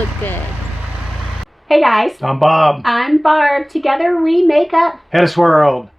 look good. Hey guys. I'm Bob. I'm Barb. Together we make up HetteshWorld.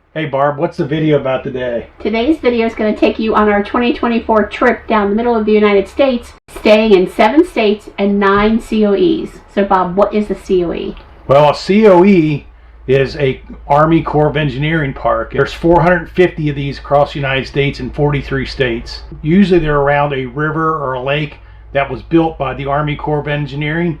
Hey Barb, what's the video about today? Today's video is going to take you on our 2024 trip down the middle of the United States, staying in 7 states and 9 COEs. So Bob, what is a COE? Well, a COE is a Army Corps of Engineering park. There's 450 of these across the United States in 43 states. Usually they're around a river or a lake that was built by the Army Corps of Engineering,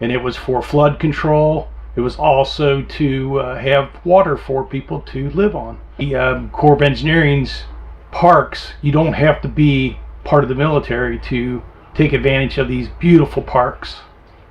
and it was for flood control. It was also to have water for people to live on. The Corps of Engineering's parks, you don't have to be part of the military to take advantage of these beautiful parks.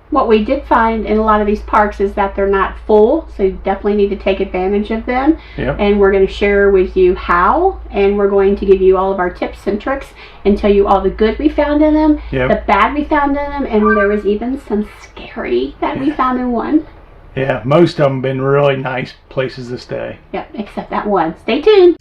What we did find in a lot of these parks is that they're not full, so you definitely need to take advantage of them. Yep. And we're going to share with you how, and we're going to give you all of our tips and tricks and tell you all the good we found in them, Yep. the bad we found in them, and there was even some scary that we found in one. Yeah, most of them have been really nice places to stay. Yep, except that one. Stay tuned.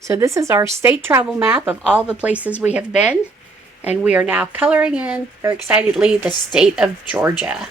So this is our state travel map of all the places we have been, and we are now coloring in, very excitedly, the state of Georgia.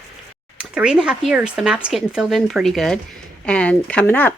3.5 years, the map's getting filled in pretty good, and coming up,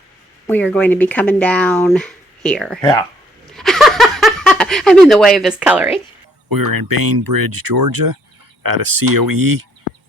we are going to be coming down here. Yeah. I'm in the way of this coloring. We were in Bainbridge, Georgia, at a COE,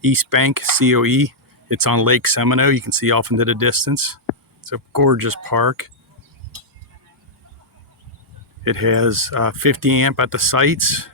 East Bank COE. It's on Lake Seminole. You can see off into the distance. It's a gorgeous park. It has 50 amp at the sites,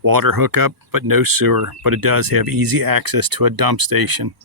water hookup, but no sewer. But it does have easy access to a dump station.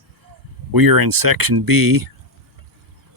We are in Section B,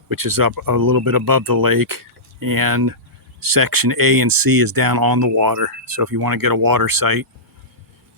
which is up a little bit above the lake, and Section A and C is down on the water. So if you want to get a water site,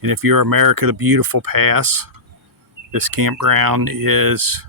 and if you're America the Beautiful Pass, this campground is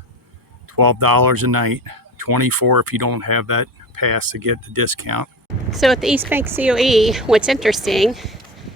$12 a night, $24 if you don't have that pass to get the discount. So at the East Bank COE, what's interesting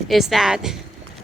is that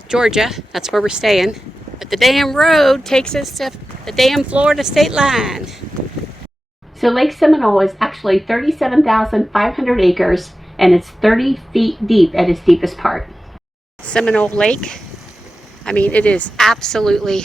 Georgia, that's where we're staying, but the damn road takes us to the damn Florida state line. So Lake Seminole is actually 37,500 acres, and it's 30 feet deep at its deepest part. Seminole Lake, I mean, it is absolutely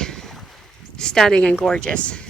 stunning and gorgeous.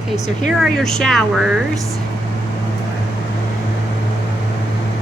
Okay, so here are your showers.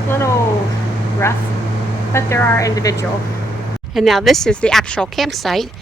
Little rough, but there are individual. And now this is the actual campsite.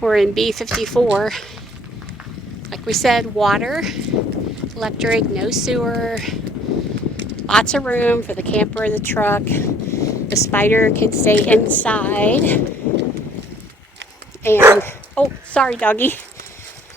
We're in B54. Like we said, water, electric, no sewer, lots of room for the camper and the truck. The spider can stay inside. And, oh, sorry doggy.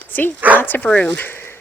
See, lots of room.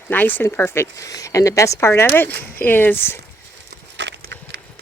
Nice and perfect. And the best part of it is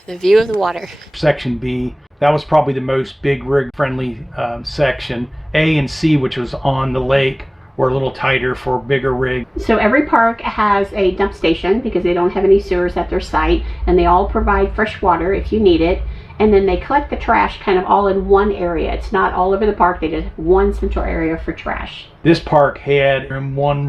the view of the water. Section B, that was probably the most big rig friendly section. A and C, which was on the lake, were a little tighter for bigger rig. So every park has a dump station because they don't have any sewers at their site, and they all provide fresh water if you need it. And then they collect the trash kind of all in one area. It's not all over the park. They just have one central area for trash. This park had one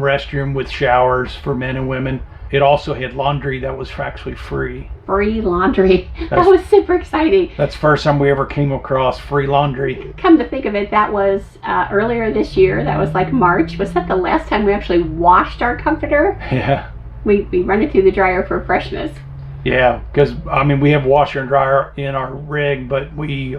restroom with showers for men and women. It also had laundry that was actually free. Free laundry. That was super exciting. That's the first time we ever came across free laundry. Come to think of it, that was earlier this year. That was like March. Was that the last time we actually washed our comforter? Yeah. We run it through the dryer for freshness. Yeah, because I mean we have washer and dryer in our rig, but we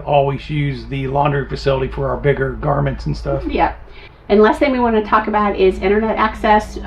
always use the laundry facility for our bigger garments and stuff. Yeah. And last thing we want to talk about is internet access.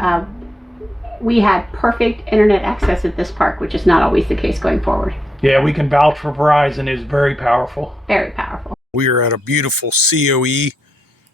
We had perfect internet access at this park, which is not always the case going forward. Yeah, we can vouch for Verizon. It's very powerful. Very powerful. We are at a beautiful COE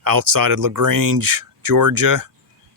outside of LaGrange, Georgia.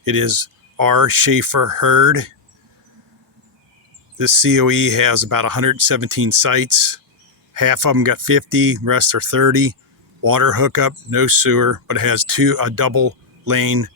It is our Shaefer herd. This COE has about 117 sites. Half of them got 50, the rest are 30. Water hookup, no sewer, but it has a double lane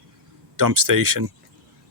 dump station.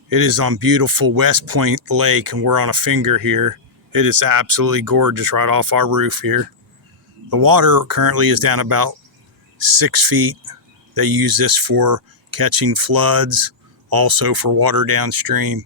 It is on beautiful West Point Lake, and we're on a finger here. It is absolutely gorgeous right off our roof here. The water currently is down about 6 feet. They use this for catching floods, also for water downstream.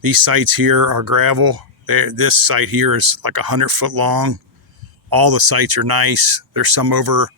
These sites here are gravel. This site here is like 100 foot long. All the sites are nice. There's some over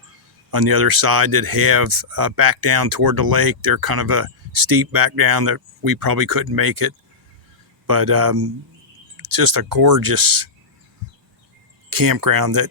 on the other side that have back down toward the lake. They're kind of a steep back down that we probably couldn't make it. But just a gorgeous campground that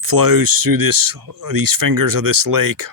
flows through these fingers of this lake.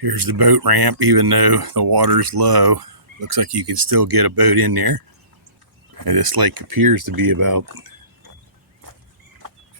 Here's the boat ramp. Even though the water's low, looks like you can still get a boat in there. And this lake appears to be about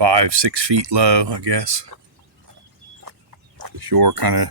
5-6 feet low, I guess. The shore kind of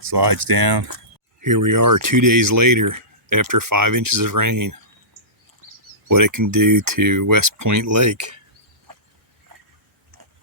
slides down. Here we are 2 days later after 5 inches of rain. What it can do to West Point Lake.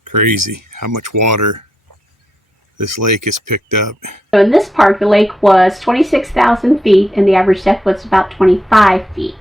Crazy how much water this lake has picked up. So in this park, the lake was 26,000 feet and the average depth was about 25 feet.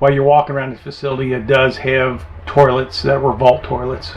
While you're walking around the facility, it does have toilets that were vault toilets.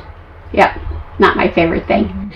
Yep, not my favorite thing.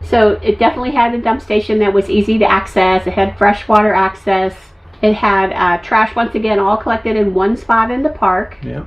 So it definitely had a dump station that was easy to access. It had freshwater access. It had trash, once again, all collected in one spot in the park. Yeah.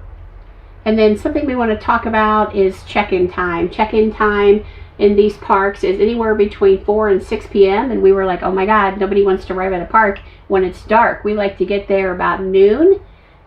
And then something we want to talk about is check-in time. Check-in time in these parks is anywhere between 4 and 6 p.m. And we were like, oh my God, nobody wants to arrive at a park when it's dark. We like to get there about noon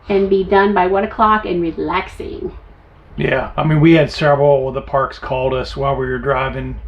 and be done by 1 o'clock and relaxing. Yeah, I mean, we had several of the parks called us while we were driving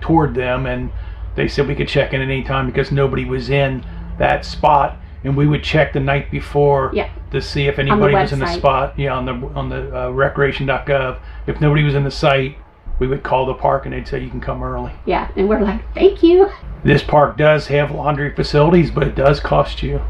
toward them, and they said we could check in at any time because nobody was in that spot, and we would check the night before to see if anybody was in the spot. Yeah, on the recreation.gov. If nobody was in the site, we would call the park and they'd say you can come early. Yeah, and we're like, thank you. This park does have laundry facilities, but it does cost you.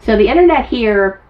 So the internet here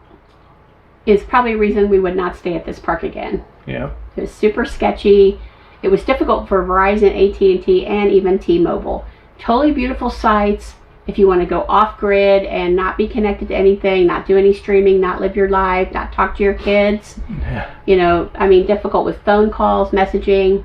is probably a reason we would not stay at this park again. Yeah. It was super sketchy. It was difficult for Verizon, AT&T, and even T-Mobile. Totally beautiful sites. If you want to go off-grid and not be connected to anything, not do any streaming, not live your life, not talk to your kids. Yeah. You know, I mean, difficult with phone calls, messaging,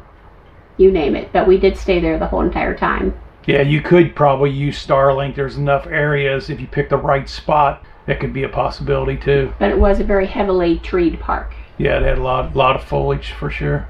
you name it. But we did stay there the whole entire time. Yeah, you could probably use Starlink. There's enough areas, if you pick the right spot, that could be a possibility too. But it was a very heavily treed park. Yeah, it had a lot of foliage for sure.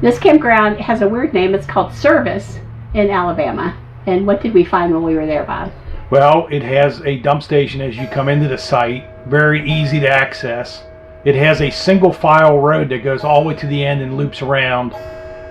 This campground has a weird name. It's called Service in Alabama. And what did we find when we were there, Bob? Well, it has a dump station as you come into the site. Very easy to access. It has a single file road that goes all the way to the end and loops around.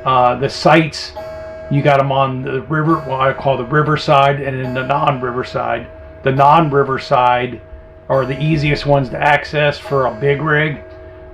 The sites, you got them on the river, what I call the river side, and then the non-river side. The non-river side are the easiest ones to access for a big rig.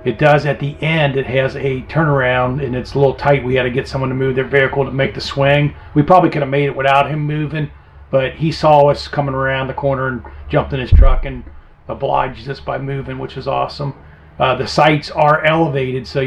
It does at the end, it has a turnaround and it's a little tight. We had to get someone to move their vehicle to make the swing. We probably could have made it without him moving, but he saw us coming around the corner and jumped in his truck and obliged us by moving, which is awesome. The sites are elevated, so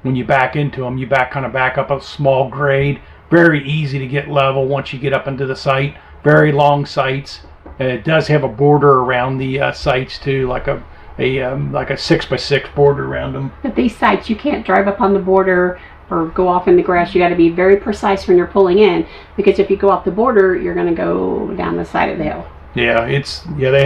when you back into them, you kind of back up a small grade. Very easy to get level once you get up into the site. Very long sites. And it does have a border around the sites too, like a 6x6 border around them. But these sites, you can't drive up on the border or go off in the grass. You got to be very precise when you're pulling in, because if you go off the border, you're going to go down the side of the hill. Yeah, they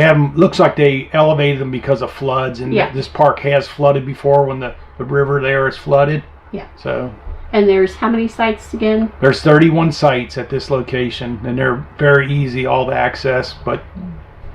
have them. Looks like they elevated them because of floods, and this park has flooded before when the river there is flooded. Yeah. So. And there's how many sites again? There's 31 sites at this location, and they're very easy all to access, but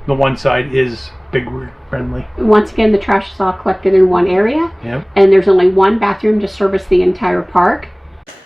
the one site is big friendly. Once again, the trash is all collected in one area. Yep. And there's only one bathroom to service the entire park.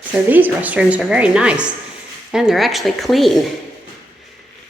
So these restrooms are very nice, and they're actually clean.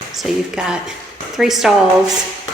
So you've got 3 stalls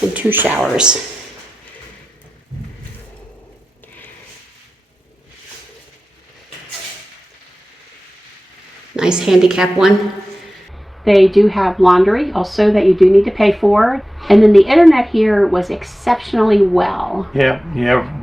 and 2 showers. Nice handicap one. They do have laundry also that you do need to pay for. And then the internet here was exceptionally well. Yeah,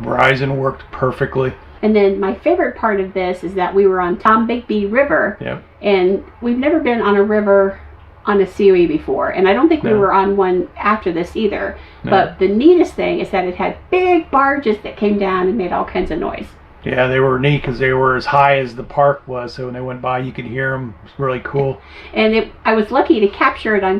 Verizon worked perfectly. And then my favorite part of this is that we were on Tombigbee River. Yep. And we've never been on a river on a COE before. And I don't think we were on one after this either. No. But the neatest thing is that it had big barges that came down and made all kinds of noise. Yeah, they were neat because they were as high as the park was. So when they went by, you could hear them. It was really cool. And I was lucky to capture it on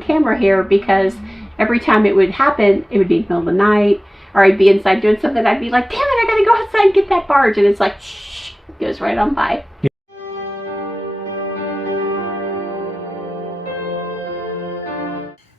camera here because every time it would happen, it would be in the middle of the night. Or I'd be inside doing something. I'd be like, damn it, I got to go outside and get that barge. And it's like, shh, it goes right on by. Yeah.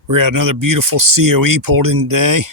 We had another beautiful COE pulled in today.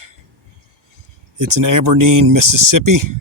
It's in Aberdeen, Mississippi.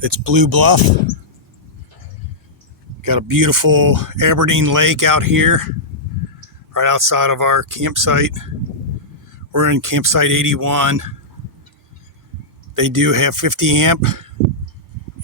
It's Blue Bluff. Got a beautiful Aberdeen lake out here, right outside of our campsite. We're in campsite 81. They do have 50 amp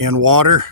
and water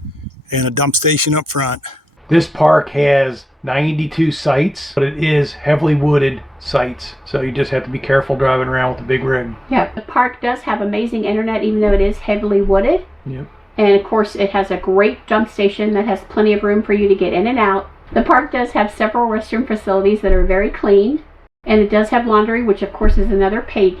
and a dump station up front. This park has 92 sites, but it is heavily wooded sites. So you just have to be careful driving around with the big rig. Yeah, the park does have amazing internet even though it is heavily wooded. Yep. And of course it has a great dump station that has plenty of room for you to get in and out. The park does have several restroom facilities that are very clean. And it does have laundry, which of course is another paid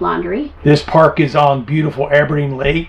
laundry. This park is on beautiful Aberdeen Lake.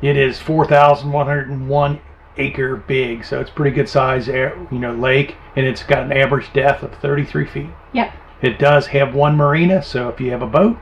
It is 4,101 acre big, so it's pretty good size, lake, and it's got an average depth of 33 feet. Yep. It does have one marina, so if you have a boat,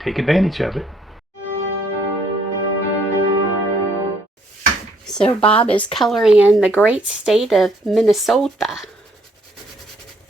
take advantage of it. So Bob is coloring in the great state of Minnesota,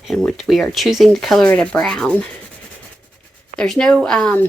in which we are choosing to color it a brown. There's no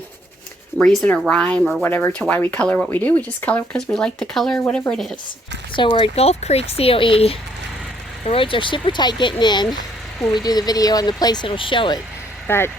reason or rhyme or whatever to why we color what we do. We just color because we like to color whatever it is. So we're at Gulf Creek COE. The roads are super tight getting in. When we do the video on the place, it'll show it. But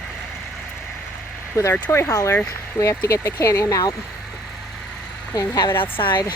with our toy hauler, we have to get the Can-Am out and have it outside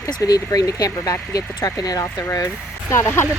because we need to bring the camper back to get the truck in it off the road. It's not 100%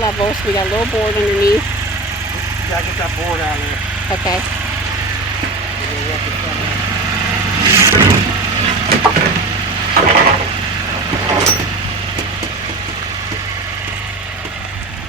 level, so we got a little board underneath. You gotta get that board out of there. Okay.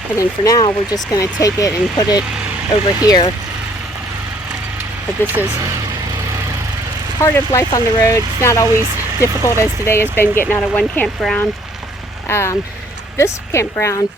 And then for now, we're just going to take it and put it over here. But this is part of life on the road. It's not always difficult as today has been getting out of one campground. This campground,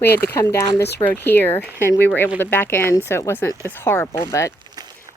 we had to come down this road here and we were able to back in, so it wasn't as horrible, but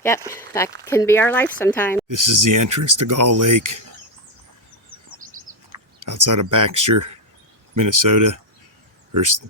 yep, that can be our life sometimes. This is the entrance to Gull Lake outside of Baxter, Minnesota. There's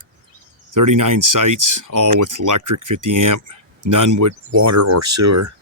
39 sites, all with electric 50 amp, none with water or sewer.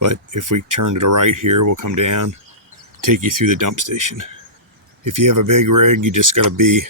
But if we turn to the right here, we'll come down, take you through the dump station. If you have a big rig, you just gotta be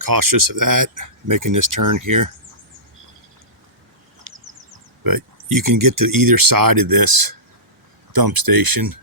cautious of that, making this turn here. But you can get to either side of this dump station,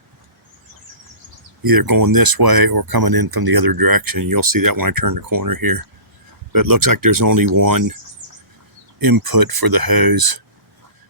either going this way or coming in from the other direction. You'll see that when I turn the corner here. But it looks like there's only one input for the hose.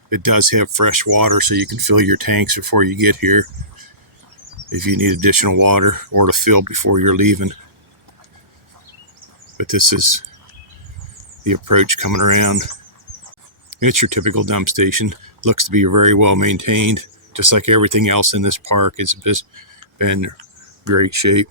It does have fresh water, so you can fill your tanks before you get here if you need additional water or to fill before you're leaving. But this is the approach coming around. It's your typical dump station. Looks to be very well maintained, just like everything else in this park. It's been great shape.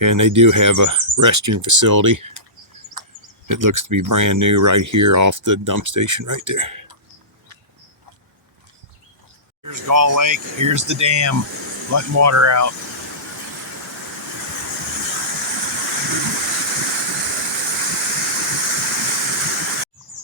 And they do have a restroom facility. It looks to be brand new right here off the dump station right there. Here's Gull Lake. Here's the dam letting water out.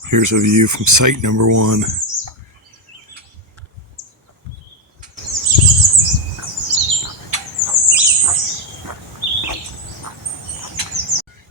Here's a view from site number 1.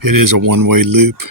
It is a one-way loop.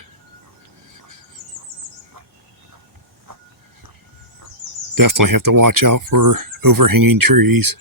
Definitely have to watch out for overhanging trees.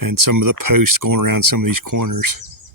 And some of the posts going around some of these corners.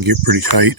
Get pretty tight.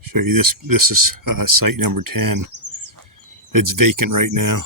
Show you this. This is site number 10. It's vacant right now.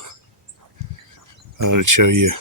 I'll show you.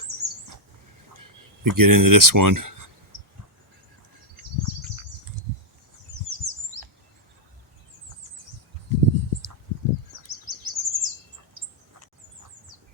You get into this one.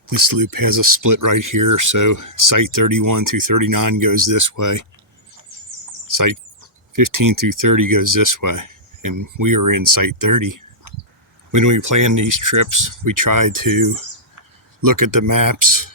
This loop has a split right here, so site 31 through 39 goes this way. Site 15 through 30 goes this way, and we are in site 30. When we plan these trips, we try to look at the maps.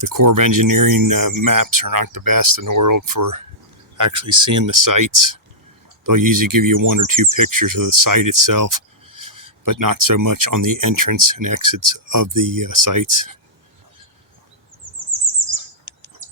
The Corps of Engineering maps are not the best in the world for actually seeing the sites. They'll usually give you 1 or 2 pictures of the site itself, but not so much on the entrance and exits of the sites.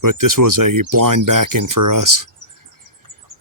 But this was a blind back in for us,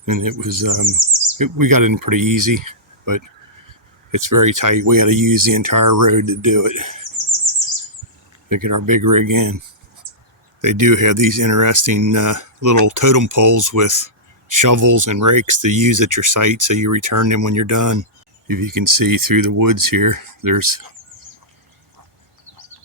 and it was we got in pretty easy, but it's very tight. We had to use the entire road to do it to get our big rig in. They do have these interesting little totem poles with shovels and rakes to use at your site, so you return them when you're done. If you can see through the woods here, there's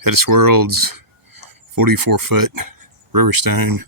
HetteshWorld's 44-foot Riverstone,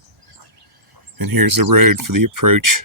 and here's the road for the approach.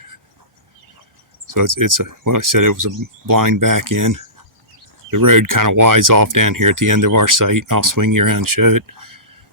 So it's a, well, I said it was a blind back in. The road kind of wides off down here at the end of our site. I'll swing you around and show it.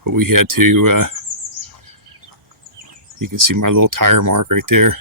But we had to, you can see my little tire mark right there.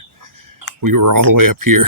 We were all the way up here.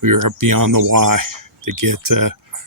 We were up beyond the Y to get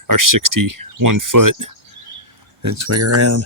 our 61 foot and swing around.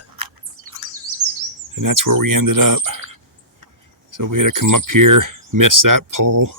And that's where we ended up. So we had to come up here, miss that pole,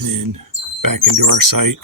and back into our site.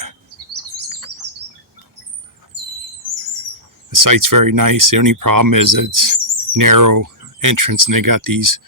The site's very nice. The only problem is it's narrow entrance, and they got these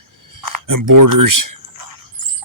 borders,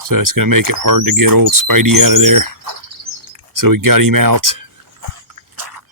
so it's going to make it hard to get old Spidey out of there. So we got him out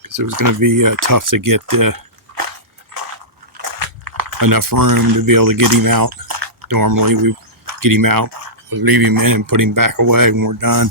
because it was going to be tough to get enough room to be able to get him out. Normally we get him out, leave him in, and put him back away when we're done.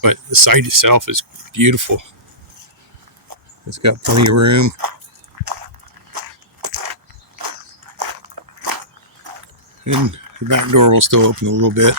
But the site itself is beautiful. It's got plenty of room. And the back door will still open a little bit.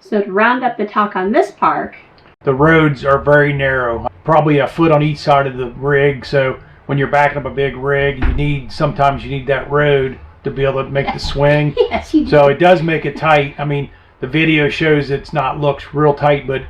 So to round up the talk on this park, The roads are very narrow, probably a foot on each side of the rig. So when you're backing up a big rig, sometimes you need that road to be able to make the swing. yes, you do. So it does make it tight. I mean, the video shows looks real tight, but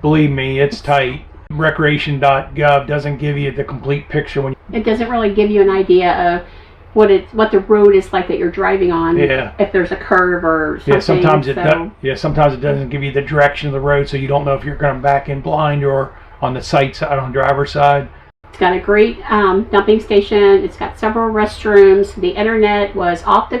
believe me, it's tight. Recreation.gov doesn't give you the complete picture when It doesn't really give you an idea of what the road is like that you're driving on. Yeah. If there's a curve or something. sometimes it doesn't give you the direction of the road, so you don't know if you're going to back in blind or on the site side, on the driver's side. It's got a great dumping station. It's got several restrooms. The internet was off the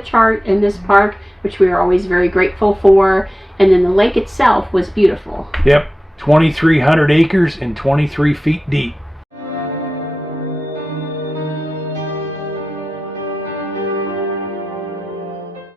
chart in this park, which we were always very grateful for. And then the lake itself was beautiful. Yep, 2,300 acres and 23 feet deep.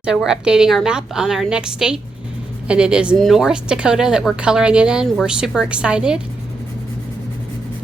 So we're updating our map on our next state, and it is North Dakota that we're coloring it in. We're super excited.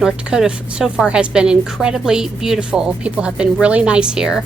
North Dakota so far has been incredibly beautiful. People have been really nice here,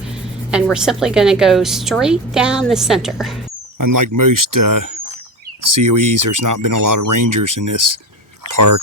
and we're simply going to go straight down the center. Unlike most COEs, there's not been a lot of rangers in this park.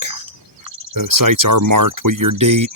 The sites are marked with your date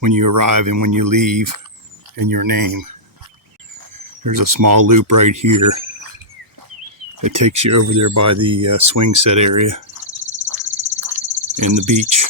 when you arrive and when you leave, and your name. There's a small loop right here that takes you over there by the swing set area and the beach.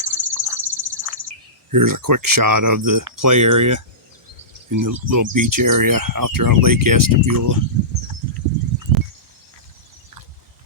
Here's a quick shot of the play area in the little beach area out there on Lake Ashtabula.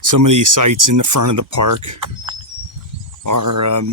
Some of these sites in the front of the park are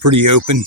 pretty open.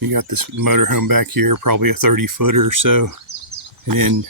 You got this motorhome back here, probably a 30-footer or so. And then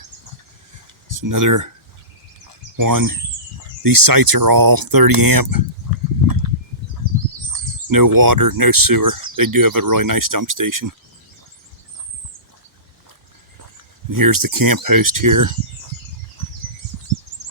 it's another one. These sites are all 30 amp. No water, no sewer. They do have a really nice dump station. And here's the camp host here.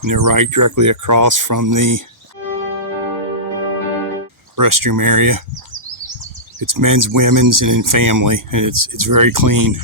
And they're right directly across from the restroom area. It's men's, women's, and in family, and it's very clean.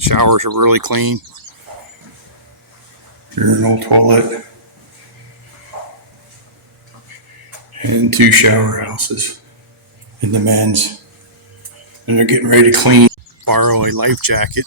Showers are really clean. Urinal, toilet, and 2 shower houses in the men's. And they're getting ready to clean. Borrow a life jacket.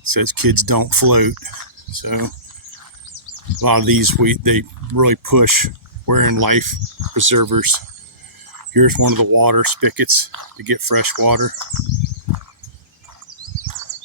It says kids don't float. So a lot of these they really push wearing life preservers. Here's one of the water spigots to get fresh water.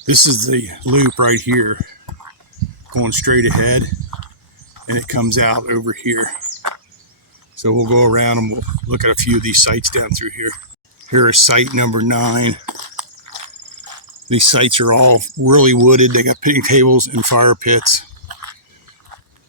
This is the loop right here, going straight ahead, and it comes out over here. So we'll go around and we'll look at a few of these sites down through here. Here is site number 9. These sites are all really wooded. They got picnic tables and fire pits.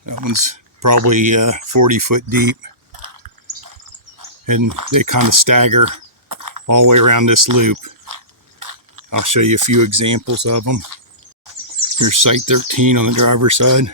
That one's probably 40 foot deep. And they kind of stagger all the way around this loop. I'll show you a few examples of them. Here's site 13 on the driver's side.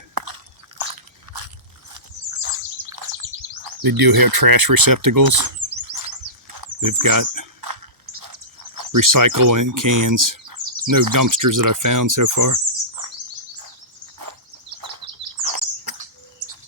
They do have trash receptacles. They've got recycle and cans. No dumpsters that I've found so far.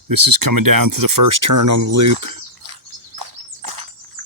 This is coming down to the first turn on the loop.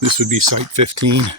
This would be site 15.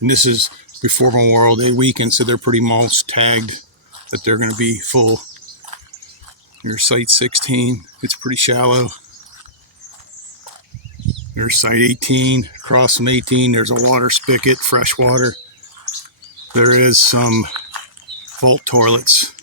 And this is before Memorial Day weekend, so they're pretty mulch tagged that they're going to be full. Here's site 16. It's pretty shallow. There's site 18. Across from 18, there's a water spigot, fresh water. There is some vault toilets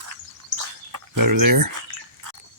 that are there.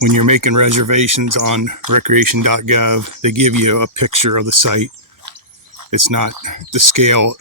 When you're making reservations on recreation.gov, they give you a picture of the site. It's not the scale.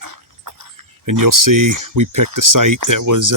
And you'll see we picked a site that was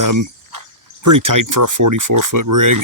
pretty tight for a 44-foot rig.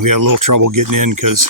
We had a little trouble getting in because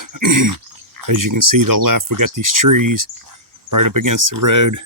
as you can see to the left, we got these trees right up against the road.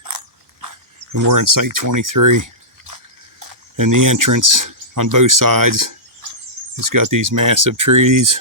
And we're in site 23. And the entrance on both sides, it's got these massive trees.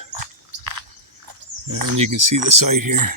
And you can see the site here.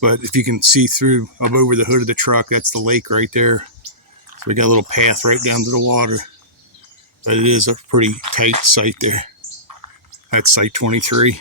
But if you can see through up over the hood of the truck, that's the lake right there. So we got a little path right down to the water. But it is a pretty tight site there. That's site 23.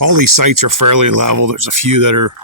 All these sites are fairly level. There's a few that are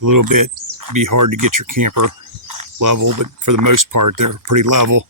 a little bit, be hard to get your camper level, but for the most part, they're pretty level.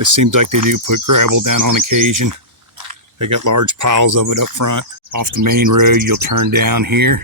It seems like they do put gravel down on occasion. They got large piles of it up front. Off the main road, you'll turn down here.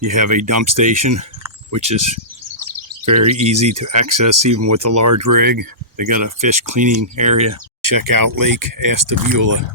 You have a dump station, which is very easy to access even with a large rig. They got a fish cleaning area. Check out Lake Astabula.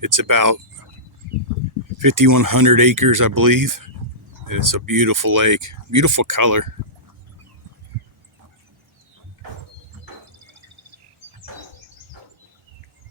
It's about 5,100 acres, I believe. And it's a beautiful lake, beautiful color.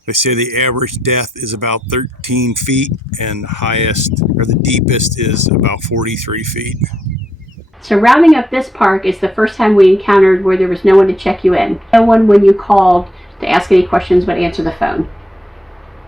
They say the average depth is about 13 feet and the highest or the deepest is about 43 feet. So rounding up this park is the first time we encountered where there was no one to check you in. No one when you called to ask any questions would answer the phone.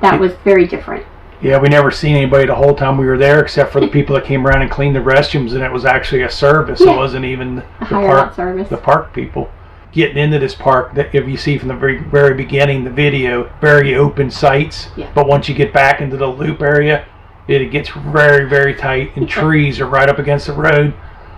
That was very different. Yeah, we never seen anybody the whole time we were there except for the people that came around and cleaned the restrooms, and it was actually a service. Yeah. It wasn't even the park people. Getting into this park, that if you see from the very beginning, the video, very open sites. Yeah. But once you get back into the loop area, it gets very, very tight, and trees are right up against the road.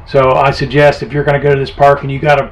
So I suggest if you're going to go to this park and you got a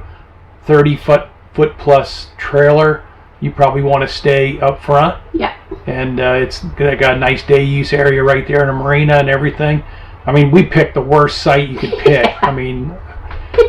30-foot plus trailer, you probably want to stay up front. Yeah. And it's got a nice day use area right there and a marina and everything. I mean, we picked the worst site you could pick. Yeah. I mean,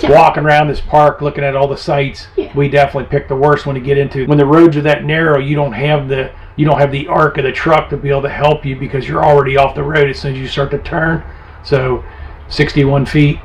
walking around this park looking at all the sites, we definitely picked the worst one to get into. When the roads are that narrow, you don't have the arc of the truck to be able to help you because you're already off the road as soon as you start to turn. So 61 feet,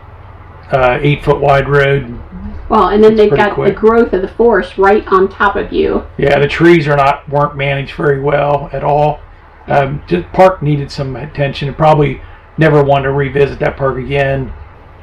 8-foot wide road. Well, and then they've got the growth of the forest right on top of you. Yeah, the trees weren't managed very well at all. The park needed some attention, and probably never want to revisit that park again.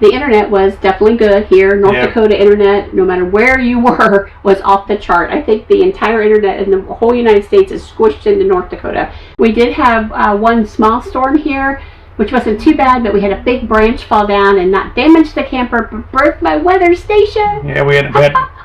the internet was definitely good here. North Dakota internet, no matter where you were, was off the chart. I think the entire internet in the whole United States is squished into North Dakota. We did have one small storm here, which wasn't too bad, but we had a big branch fall down and not damage the camper, but broke my weather station. Yeah,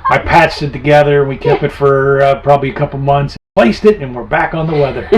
I patched it together. We kept it for probably a couple months, placed it, and we're back on the weather.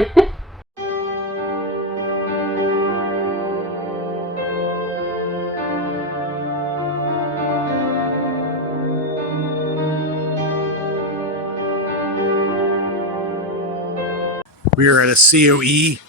We are at a COE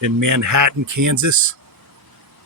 in Manhattan, Kansas,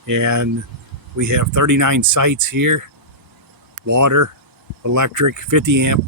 and we have 39 sites here. Water, electric, 50 amp,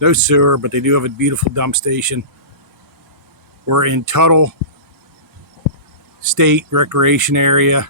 no sewer, but they do have a beautiful dump station. We're in Tuttle State Recreation Area.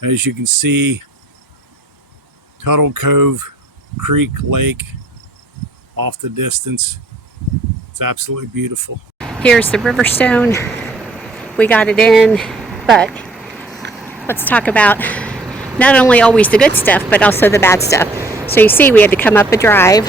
As you can see, Tuttle Cove, Creek, Lake, off the distance. It's absolutely beautiful. Here's the Riverstone. We got it in, but let's talk about not only always the good stuff, but also the bad stuff. So you see we had to come up a drive,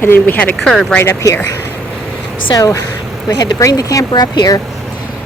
and then we had a curve right up here. So we had to bring the camper up here.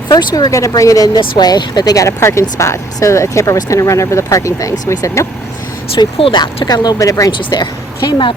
First we were going to bring it in this way, but they got a parking spot, so the camper was going to run over the parking thing. So we said nope. So we pulled out, took out a little bit of branches there, came up.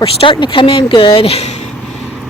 We're starting to come in good.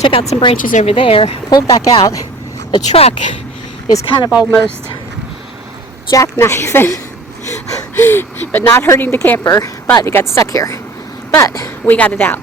Took out some branches over there, pulled back out. The truck is kind of almost jackknifing, but not hurting the camper, but it got stuck here. But we got it out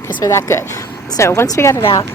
because we're that good. So once we got it out,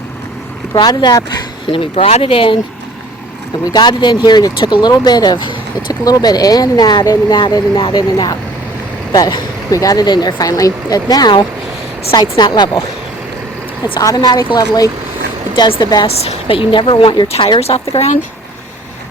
we brought it up, and then we brought it in, and we got it in here, and it took a little bit in and out, in and out, in and out, in and out. But we got it in there finally. And now, site's not level. It's automatic leveling. It does the best, but you never want your tires off the ground.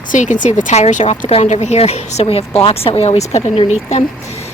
So you can see the tires are off the ground over here. So we have blocks that we always put underneath them.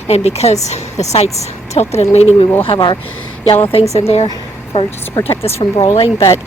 And because the site's tilted and leaning, we will have our yellow things in there for just to protect us from rolling. But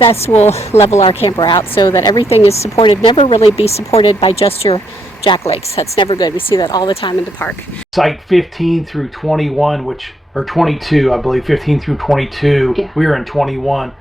this will level our camper out so that everything is supported. Never really be supported by just your jack legs. That's never good. We see that all the time in the park. Site 15 through 21, or 22, I believe, 15 through 22. Yeah. We were in 21.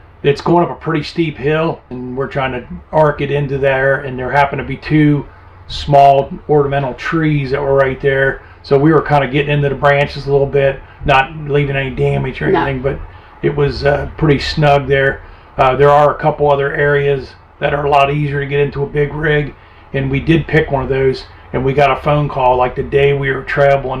It's going up a pretty steep hill, and we're trying to arc it into there, and there happened to be two small ornamental trees that were right there. So we were kind of getting into the branches a little bit, not leaving any damage or anything, but it was pretty snug there. There are a couple other areas that are a lot easier to get into a big rig, and we did pick one of those, and we got a phone call like the day we were traveling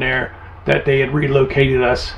there that they had relocated us.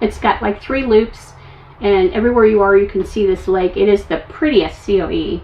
It's got like 3 loops, and everywhere you are you can see this lake. It is the prettiest COE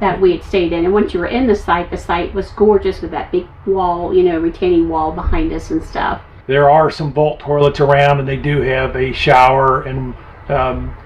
that we had stayed in, and once you were in the site was gorgeous with that big wall, you know, retaining wall behind us and stuff. There are some vault toilets around, and they do have a shower and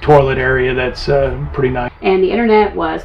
toilet area that's pretty nice. And the internet was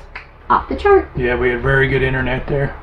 off the chart. Yeah, we had very good internet there.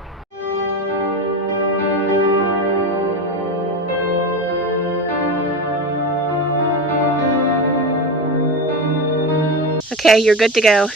Okay, you're good to go.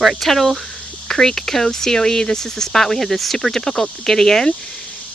We're at Tuttle Creek Cove COE. This is the spot we had this super difficult getting in.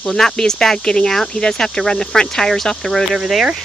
Will not be as bad getting out. He does have to run the front tires off the road over there. Okay,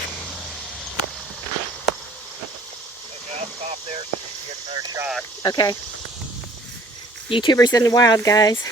I'll stop there so you can get another shot. Okay. YouTubers in the wild, guys.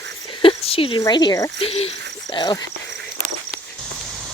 Shooting right here. So.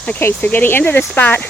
Okay, so getting into this spot,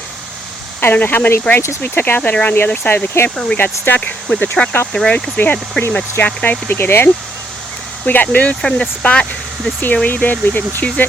I don't know how many branches we took out that are on the other side of the camper. We got stuck with the truck off the road because we had to pretty much jackknife it to get in. We got moved from the spot, the COE did. We didn't choose it.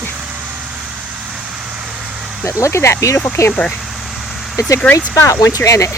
But look at that beautiful camper. It's a great spot once you're in it.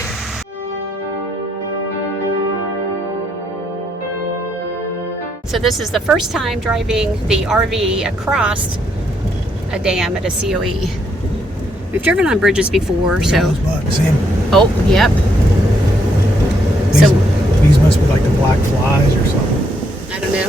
So this is the first time driving the RV across a dam at a COE. We've driven on bridges before, so. See them? Oh, yep. These must be like the black flies or something. I don't know.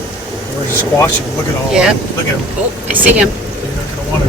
Or squash them. Look at all Yep. Look at them. Oh, I see them. You're not going to want to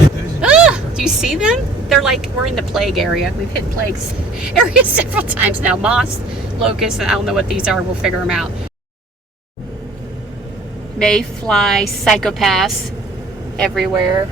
get those. Ah, do you see them? They're like, we're in the plague area. We've hit plagues area several times now. Moss, locusts, and I don't know what these are. We'll figure them out. Mayfly psychopaths. everywhere.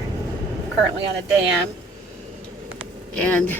Currently on a dam, and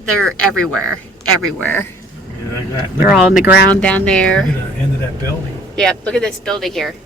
they're everywhere. Yeah, They're all on the ground down there. Look at the end of that building. Yeah, look at this building here.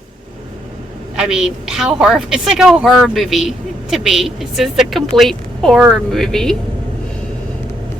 I mean, how horror! It's like a horror movie to me. It's just a complete horror movie.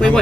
I'm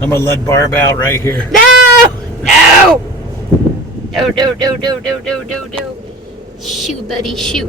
gonna let Barb out right here. No! Shoo, buddy, shoo.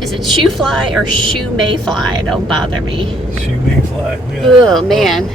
Is it shoe fly or shoe may fly? Don't bother me. Shoe may fly. Yeah. Oh man.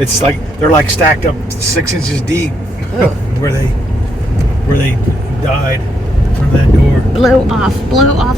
It's like they're like stacked up 6 inches deep where they died from that door. Blow off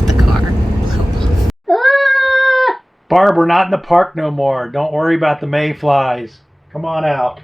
the car. Blow off. Ah! Barb, we're not in the park no more. Don't worry about the mayflies. Come on out.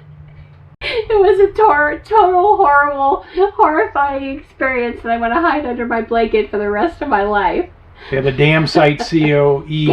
It was a total horrible, horrifying experience that I want to hide under my blanket for the rest of my life. Yeah, the Damsite COE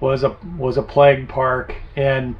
was a plague park, and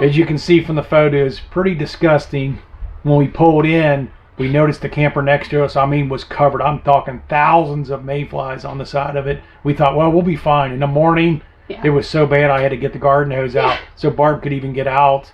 as you can see from the photos, pretty disgusting. When we pulled in, we noticed the camper next to us, was covered. I'm talking thousands of mayflies on the side of it. We thought, well, we'll be fine. In the morning, it was so bad I had to get the garden hose out so Barb could even get out.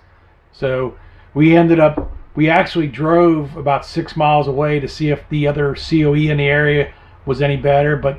So we actually drove about 6 miles away to see if the other COE in the area was any better, but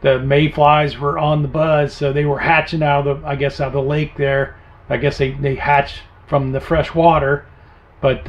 the mayflies were on the buzz, so they were hatching out of the lake there. I guess they hatched from the fresh water, but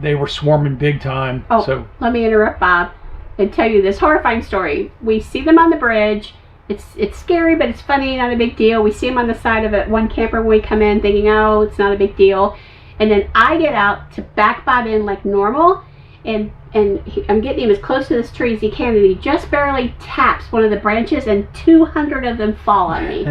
they were swarming big time. Oh, so let me interrupt, Bob, and tell you this horrifying story. We see them on the bridge. It's scary, but it's funny, not a big deal. We see them on the side of it, one camper when we come in, thinking, oh, it's not a big deal. And then I get out to back Bob in like normal, and I'm getting him as close to this tree as he can, and he just barely taps one of the branches, and 200 of them fall on me.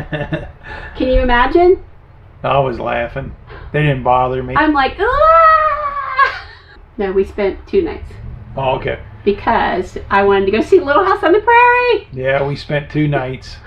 Can you imagine? I was laughing. They didn't bother me. I'm like, ah! No, we spent 2 nights. Oh, okay. Because I wanted to go see Little House on the Prairie. Yeah, we spent 2 nights.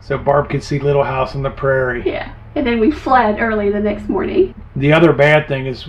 So Barb could see Little House on the Prairie. Yeah. And then we fled early the next morning. The other bad thing is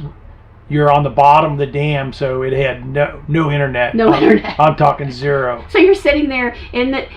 you're on the bottom of the dam, so it had no internet. No internet. I'm talking zero. So you're sitting there in the,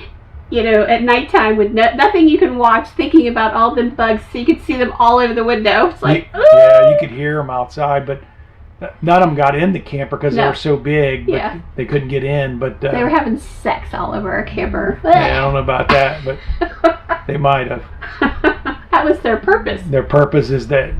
at nighttime with nothing you can watch, thinking about all the bugs, so you could see them all over the window. It's like, yeah, you could hear them outside, but none of them got in the camper because they were so big. But they couldn't get in. But they were having sex all over our camper. Yeah, I don't know about that, but they might have. That was their purpose. Their purpose is that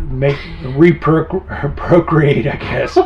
procreate, I guess.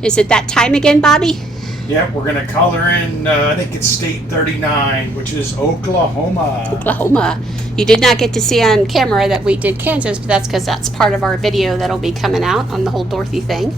Is it that time again, Bobby? Yeah, we're going to color in, I think it's State 39, which is Oklahoma. Oklahoma. You did not get to see on camera that we did Kansas, but that's because that's part of our video that'll be coming out on the whole Dorothy thing.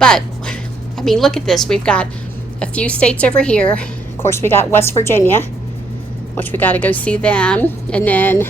But, I mean, look at this. We've got a few states over here. Of course, we got West Virginia, which we got to go see them. And then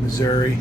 Missouri.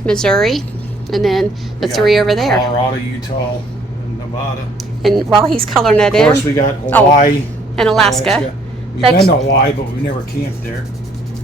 And then the 3 over there. Colorado, Utah, and Nevada. And while he's coloring that in, of course, we got Hawaii and Alaska. We've been to Hawaii, but we've never camped there.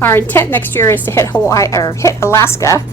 Our intent next year is to hit Hawaii or hit Alaska,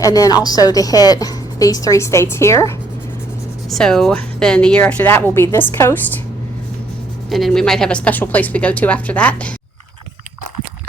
and then also to hit these 3 states here. So then the year after that will be this coast, and then we might have a special place we go to after that.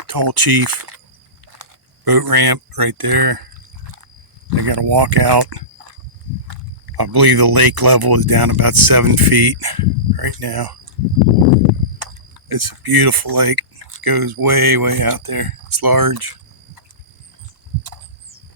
Toll Chief boat ramp right there. They got to walk out. I believe the lake level is down about 7 feet right now. It's a beautiful lake. It goes way, way out there. It's large.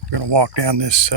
We're going to walk down this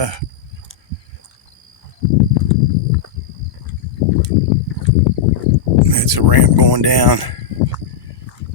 it's a ramp going down.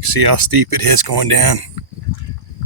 See how steep it is going down.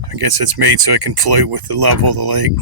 I guess it's made so it can float with the level of the lake.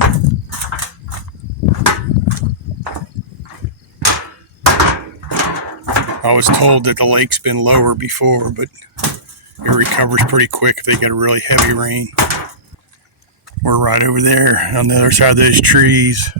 I was told that the lake's been lower before, but it recovers pretty quick if they get a really heavy rain. We're right over there on the other side of those trees.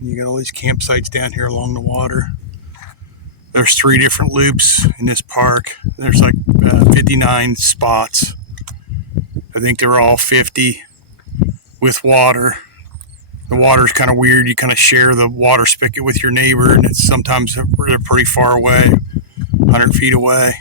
You got all these campsites down here along the water. There's 3 different loops in this park. There's like 59 spots. I think they're all 50 with water. The water's kind of weird. You kind of share the water spigot with your neighbor, and it's sometimes they're pretty far away, 100 feet away.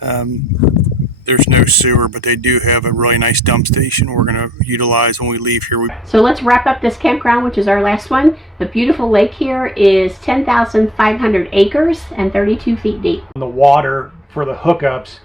There's no sewer, but they do have a really nice dump station we're going to utilize when we leave here. So let's wrap up this campground, which is our last one. The beautiful lake here is 10,500 acres and 32 feet deep. The water for the hookups,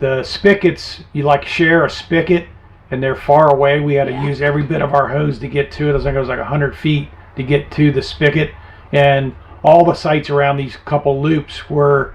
the spigots, you like share a spigot and they're far away. We had to use every bit of our hose to get to it. I think it was like 100 feet to get to the spigot. And all the sites around these couple loops were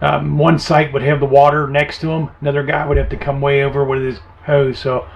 one site would have the water next to them. Another guy would have to come way over with his hose. So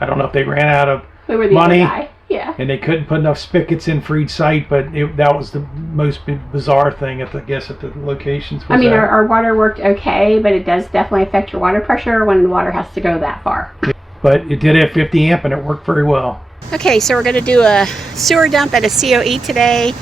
I don't know if they ran out of money. And they couldn't put enough spigots in for each site, but that was the most bizarre thing at the locations. I mean, our water worked okay, but it does definitely affect your water pressure when the water has to go that far. But it did have 50 amp and it worked very well. Okay, so we're going to do a sewer dump at a COE today.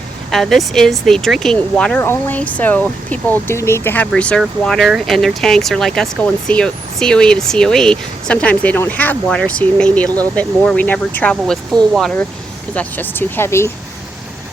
This is the drinking water only, so people do need to have reserve water, and their tanks are like us going COE to COE. Sometimes they don't have water, so you may need a little bit more. We never travel with full water because that's just too heavy.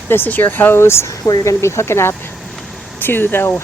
This is your hose where you're going to be hooking up to the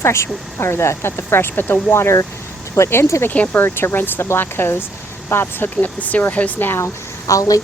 fresh, or not the fresh, but the water to put into the camper to rinse the black hose. Bob's hooking up the sewer hose now. I'll link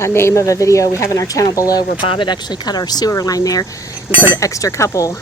a name of a video we have in our channel below where Bob had actually cut our sewer line there and put an extra couple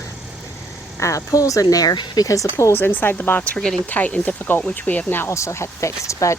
pulls in there because the pulls inside the box were getting tight and difficult, which we have now also had fixed. But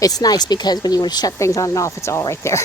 it's nice because when you want to shut things on and off, it's all right there.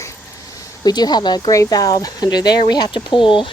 We do have a gray valve under there we have to pull,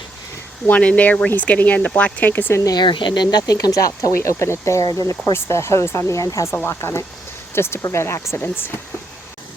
one in there where he's getting in, the black tank is in there, and then nothing comes out till we open it there. And then of course the hose on the end has a lock on it just to prevent accidents.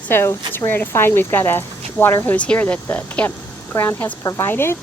So it's rare to find. We've got a water hose here that the campground has provided,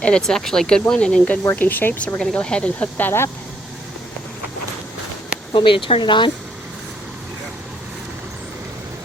and it's actually a good one and in good working shape, so we're going to go ahead and hook that up. Want me to turn it on? Yeah.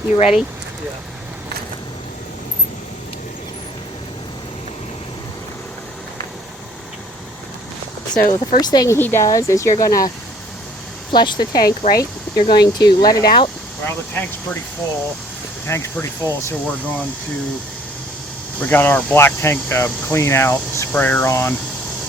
You ready? Yeah. So the first thing he does is you're going to flush the tank, right? You're going to let it out? Well, the tank's pretty full. So we got our black tank clean out sprayer on,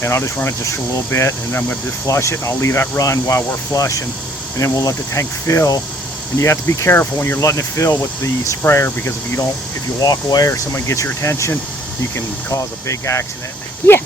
and I'll just run it just for a little bit, and then I'm going to just flush it, and I'll leave that run while we're flushing, and then we'll let the tank fill. And you have to be careful when you're letting it fill with the sprayer, because if you walk away or someone gets your attention, you can cause a big accident. Yeah,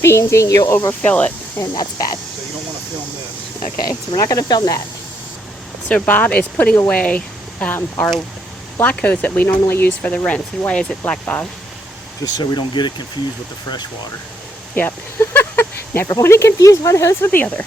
beansing, you'll overfill it, and that's bad. So you don't want to film this. Okay, so we're not going to film that. So Bob is putting away our black hose that we normally use for the rinse. And why is it black, Bob? Just so we don't get it confused with the fresh water. Yep. Never want to confuse one hose with the other.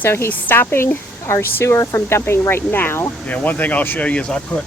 So he's stopping our sewer from dumping right now. Yeah, one thing I'll show you is I put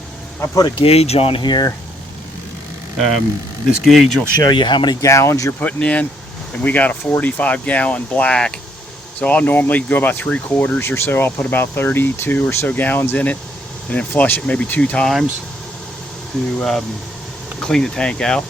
a gauge on here. This gauge will show you how many gallons you're putting in, and we got a 45-gallon black. So I'll normally go about 3/4 or so. I'll put about 32 or so gallons in it, and then flush it maybe 2 times to clean the tank out.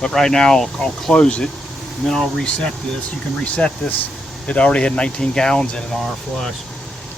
But right now I'll close it, and then I'll reset this. You can reset this. It already had 19 gallons in it on our flush,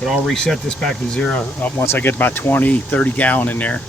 but I'll reset this back to 0 once I get about 20-30 gallon in there.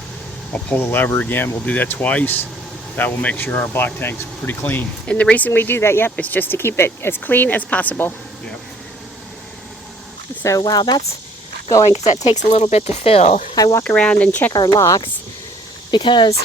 I'll pull the lever again. We'll do that twice. That will make sure our black tank's pretty clean. And the reason we do that, is just to keep it as clean as possible. Yep. So while that's going, because that takes a little bit to fill, I walk around and check our locks, because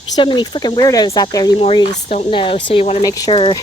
there's so many freaking weirdos out there anymore, you just don't know. So you want to make sure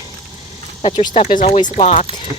that your stuff is always locked.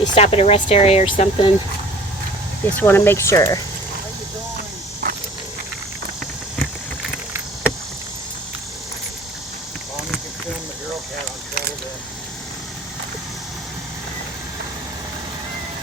You stop at a rest area or something, you just want to make sure.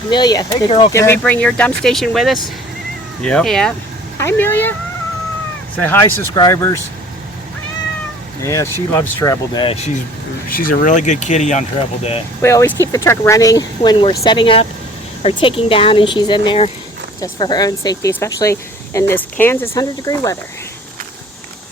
Amelia, Hey, did we bring your dump station with us? Yep. Yeah. Hi, Amelia. Say hi, subscribers. Yeah, she loves Treble Day. She's a really good kitty on Treble Day. We always keep the truck running when we're setting up or taking down, and she's in there just for her own safety, especially in this Kansas 100-degree weather.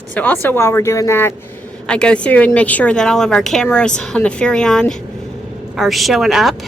So also while we're doing that, I go through and make sure that all of our cameras on the Furrion are showing up.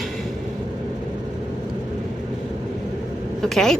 Okay.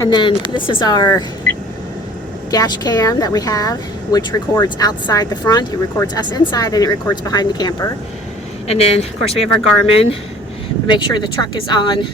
And then this is our dash cam that we have, which records outside the front. It records us inside and it records behind the camper. And then of course we have our Garmin. We make sure the truck is on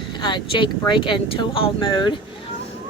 Jake brake and tow haul mode.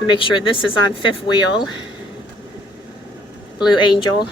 We make sure this is on 5th wheel, Blue Angel.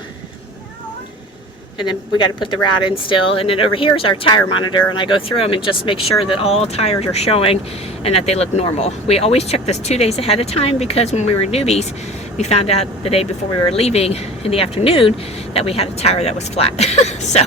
And then we got to put the route in still. And then over here is our tire monitor, and I go through them and just make sure that all tires are showing and that they look normal. We always check this 2 days ahead of time, because when we were newbies, we found out the day before we were leaving in the afternoon that we had a tire that was flat. So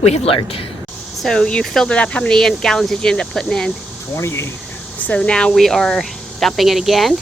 we have learned. So you filled it up. How many gallons did you end up putting in? 28. So now we are dumping it again.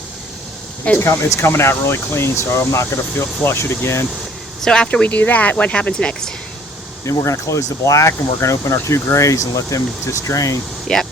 It's coming out really clean, so I'm not going to flush it again. So after we do that, what happens next? Then we're going to close the black, and we're going to open our 2 grays and let them just drain. Yep.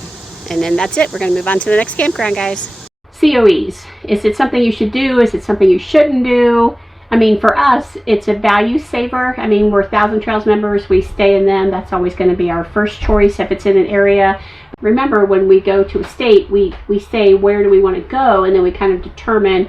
And then that's it. We're going to move on to the next campground, guys. COEs. Is it something you should do? Is it something you shouldn't do? I mean, for us, it's a value saver. I mean, we're 1,000 Trails members. We stay in them. That's always going to be our first choice if it's in an area. Remember, when we go to a state, we say, where do we want to go? And then we kind of determine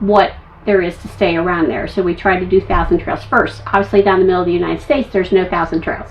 what there is to stay around there. So we try to do 1,000 Trails first. Obviously, down the middle of the United States, there's no 1,000 Trails.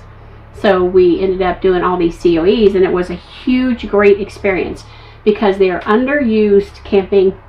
So we ended up doing all these COEs, and it was a huge, great experience, because they are underused camping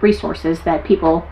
resources that people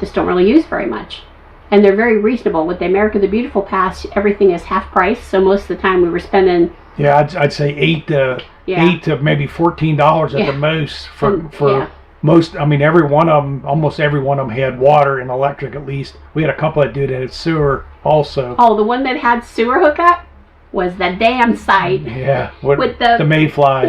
just don't really use very much. And they're very reasonable. With the America the Beautiful Pass, everything is half price. So most of the time we were spending... Yeah, I'd say $8 to maybe $14 at the most for most. I mean, every one of them, almost every one of them had water and electric at least. We had a couple that did it sewer also. Oh, the one that had sewer hookup was the Damsite. Yeah, with the mayflies.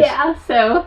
Yeah, so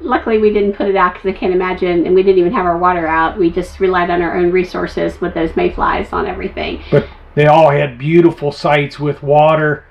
luckily we didn't put it out, because I can't imagine, and we didn't even have our water out. We just relied on our own resources with those mayflies on everything. But they all had beautiful sites with water.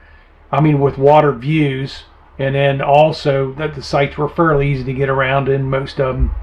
I mean, with water views, and then also that the sites were fairly easy to get around in most of them.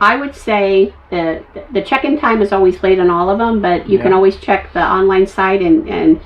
I would say the check-in time is always late on all of them, but you can always check the online site, and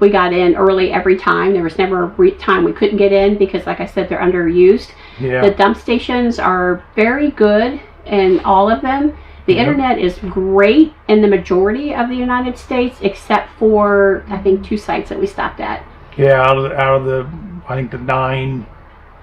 we got in early every time. There was never a time we couldn't get in, because, like I said, they're underused. Yeah. The dump stations are very good in all of them. The internet is great in the majority of the United States, except for, I think, 2 sites that we stopped at. Yeah, out of the I think the 9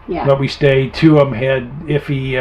that we stayed, 2 of them had iffy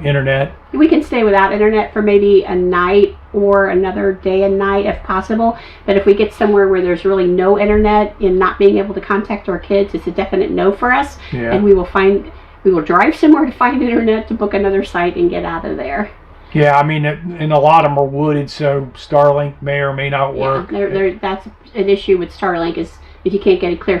internet. We can stay without internet for maybe a night or another day and night if possible. But if we get somewhere where there's really no internet and not being able to contact our kids, it's a definite no for us. Yeah. And we will drive somewhere to find internet, to book another site and get out of there. Yeah, I mean, and a lot of them are wooded, so Starlink may or may not work. Yeah, that's an issue with Starlink, is if you can't get a clear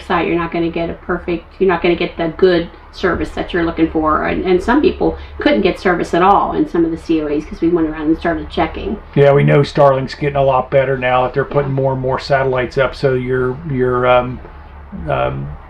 site, you're not going to get you're not going to get the good service that you're looking for. And some people couldn't get service at all in some of the COEs, because we went around and started checking. Yeah, we know Starlink's getting a lot better now that they're putting more and more satellites up, so your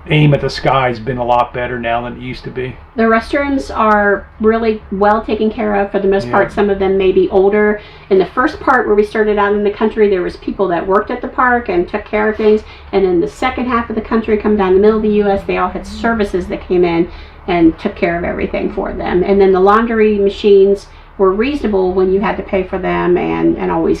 aim at the sky has been a lot better now than it used to be. The restrooms are really well taken care of for the most part. Some of them may be older. In the first part where we started out in the country, there was people that worked at the park and took care of things. And in the second half of the country, come down the middle of the U.S., they all had services that came in and took care of everything for them. And then the laundry machines were reasonable when you had to pay for them, and always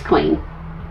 clean.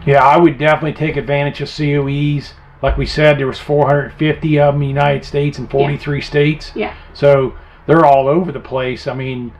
Yeah, I would definitely take advantage of COEs. Like we said, there was 450 of them in the United States and 43 states. Yeah. So they're all over the place. I mean,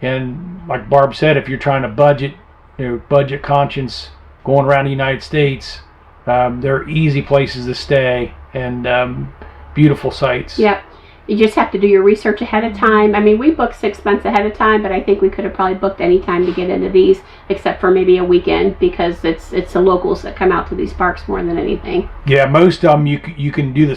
and like Barb said, if you're trying to budget conscious going around the United States, they're easy places to stay and beautiful sites. Yep. You just have to do your research ahead of time. I mean, we booked 6 months ahead of time, but I think we could have probably booked any time to get into these, except for maybe a weekend, because it's the locals that come out to these parks more than anything. Yeah, most of them you can do the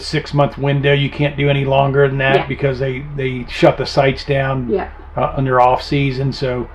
6 month window. You can't do any longer than that because they shut the sites down under off season. So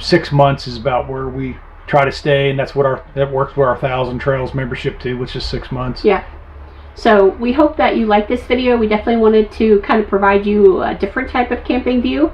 6 months is about where we try to stay, and that works with our 1,000 Trails membership too, which is 6 months. Yeah. So we hope that you like this video. We definitely wanted to kind of provide you a different type of camping view.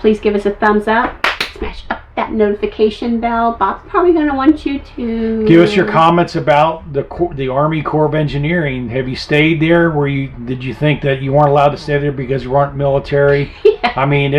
Please give us a thumbs up. Smash up that notification bell. Bob's probably going to want you to... Give us your comments about the Army Corps of Engineering. Have you stayed there? Did you think that you weren't allowed to stay there because you weren't military? I mean,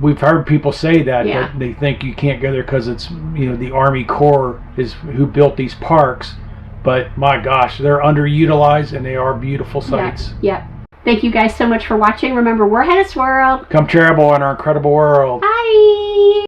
we've heard people say that, Yeah. that they think you can't go there because it's, the Army Corps is who built these parks. But my gosh, they're underutilized and they are beautiful sites. Yep. Thank you guys so much for watching. Remember, we're HetteshWorld. Come travel in our incredible world. Bye.